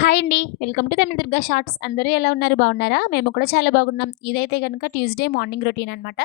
Hi అండి. Welcome to Tamil Durga shorts. అందరూ ఎలా ఉన్నారు? బాగున్నారా? మేము కూడా చాలా బాగున్నాం. ఇదైతే గనుక ట్యూస్‌డే మార్నింగ్ రొటీన్ అనమాట.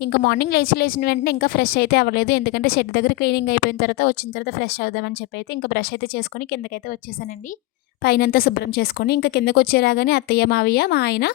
ఇంకా మార్నింగ్ లేచిన వెంటనే ఇంకా ఫ్రెష్ అయితే అవ్వలేదు. ఎందుకంటే షెడ్ దగ్గర క్లీనింగ్ అయిపోయిన తర్వాత వచ్చిన తర్వాత ఫ్రెష్ అవుదామని చెప్పి అయితే ఇంకా బ్రష్ అయితే చేసుకొని కిందకైతే వచ్చేసానండి. పైనంతా శుభ్రం చేసుకొని ఇంకా కిందకొచ్చే రాగానే అత్తయ్య, మావయ్య, మా ఆయన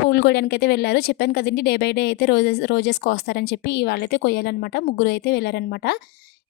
పూలు కోయడానికైతే వెళ్లారు. చెప్పాను కదండీ డే బై డే అయితే రోజెస్ కోస్తారని చెప్పి ఇవాళైతే కొయ్యాలనమాట. ముగ్గురు అయితే వెళ్లారనమాట.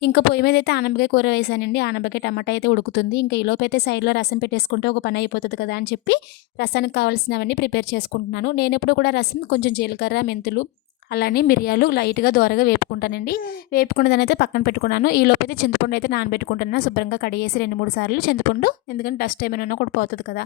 ఇంకా పొయ్యి మీదైతే ఆనపకాయ కూర వేశానండి. ఆనపకాయ, టమాటా అయితే ఉడుకుతుంది. ఇంకా ఈలోపైతే సైడ్‌లో రసం పెట్టేసుకుంటే ఒక పని అయిపోతది కదా అని చెప్పి రసానికి కావాల్సినవన్నీ ప్రిపేర్ చేసుకుంటున్నాను. నేనెప్పుడు కూడా రసం కొంచెం జీలకర్ర, మెంతులు, అలానే మిరియాలు లైట్‌గా దోరగా వేపుకుంటానండి. వేపుకున్న దాన్నయితే పక్కన పెట్టుకున్నాను. ఈలోపైతే చింతపండు అయితే నానబెట్టుకుంటున్నాను. శుభ్రంగా కడిగేసి 2, 3 సార్లు చింతపండు ఎందుకంటే డస్ట్ ఏమైనా ఉన్నా కూడా పోతది కదా!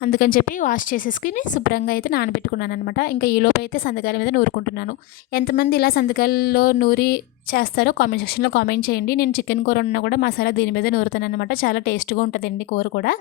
అందుకని చెప్పి వాష్ చేసేసుకొని శుభ్రంగా అయితే నానబెట్టుకున్నాననమాట. ఇంకా ఈలోపైతే సంతకాయల మీద నూరుకుంటున్నాను. ఎంతమంది ఇలా సంతకాయల్లో నూరి చేస్తారో కామెంట్ సెక్షన్‌లో కామెంట్ చేయండి. నేను చికెన్ కూర వండినా కూడా మసాలా దీని మీదే నూరుతాననమాట. చాలా టేస్ట్‌గా ఉంటదండి కూర కూడా.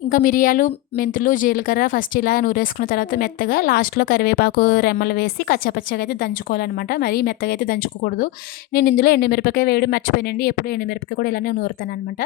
ఇంకా మిరియాలు, మెంతులు, జీలకర్ర ఫస్ట్ ఇలా నూరేసుకున్న తర్వాత మెత్తగా లాస్ట్‌లో కరివేపాకు రెమ్మలు వేసి కచ్చాపచ్చాగా అయితే దంచుకోవాలనమాట. మరీ మెత్తగా అయితే దంచుకోకూడదు. నేను ఇందులో ఎండుమిరపకాయ వేయడం మర్చిపోయానండి. ఎప్పుడు ఎండుమిరపకాయ కూడా ఇలానే నూరుతాననమాట.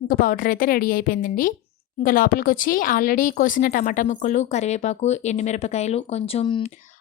ఇంకా పౌడర్ అయితే రెడీ అయిపోయిందండి. ఇంకా లోపలికొచ్చి ఆల్రెడీ కోసిన టమాటా ముక్కలు, కరివేపాకు, ఎండుమిరపకాయలు, కొంచెం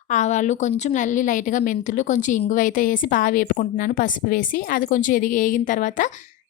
ఆవాలు, కొంచెం లైట్‌గా మెంతులు, కొంచెం ఇంగువ అయితే ఏసి బాగా వేపుకుంటున్నాను పసుపు వేసి. అది కొంచెం ఏగిన తర్వాత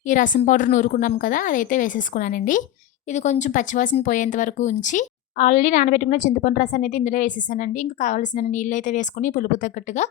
ఈ రసం పౌడర్ నూరుకున్నాం కదా! అదైతే వేసేసుకున్నానండి. ఇది కొంచెం పచ్చివాసన పోయేంత వరకు ఉంచి ఆల్రెడీ నానబెట్టుకున్న చింతపండు రసాన్ని అయితే ఇందులో వేసేసానండి. ఇంకా కావాల్సినన్ని నీళ్ళైతే వేసుకొని పులుపు తగ్గట్టుగా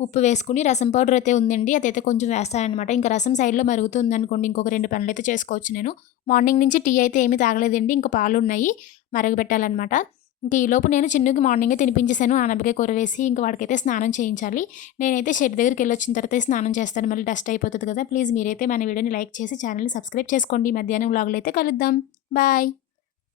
ఉప్పు వేసుకొని రసం పౌడర్ అయితే ఉందండి. అదైతే కొంచెం వేస్తాననమాట. ఇంకా రసం సైడ్‌లో మరుగుతూ ఉందనుకోండి ఇంకొక 2 పనులైతే చేసుకోవచ్చు నేను. మార్నింగ్ నుంచి టీ అయితే ఏమీ తాగలేదండి. ఇంక పాలున్నాయి మరగబెట్టాలనమాట. ఇంక ఈలోపు నేను చిన్నుకి మార్నింగే తినిపించేసాను ఆనపకాయ కూర వేసి. ఇంక వాడికైతే స్నానం చేయించాలి. నేనైతే షెడ్ దగ్గరికెళ్ళొచ్చిన తర్వాత స్నానం చేస్తాను. మళ్ళీ డస్ట్ అయిపోతది కదా! ప్లీజ్ మీరైతే మన వీడియోని లైక్ చేసి ఛానల్‌ని సబ్స్క్రైబ్ చేసుకోండి. మధ్యాహ్నం వ్లాగ్‌లో అయితే కలుద్దాం. బాయ్.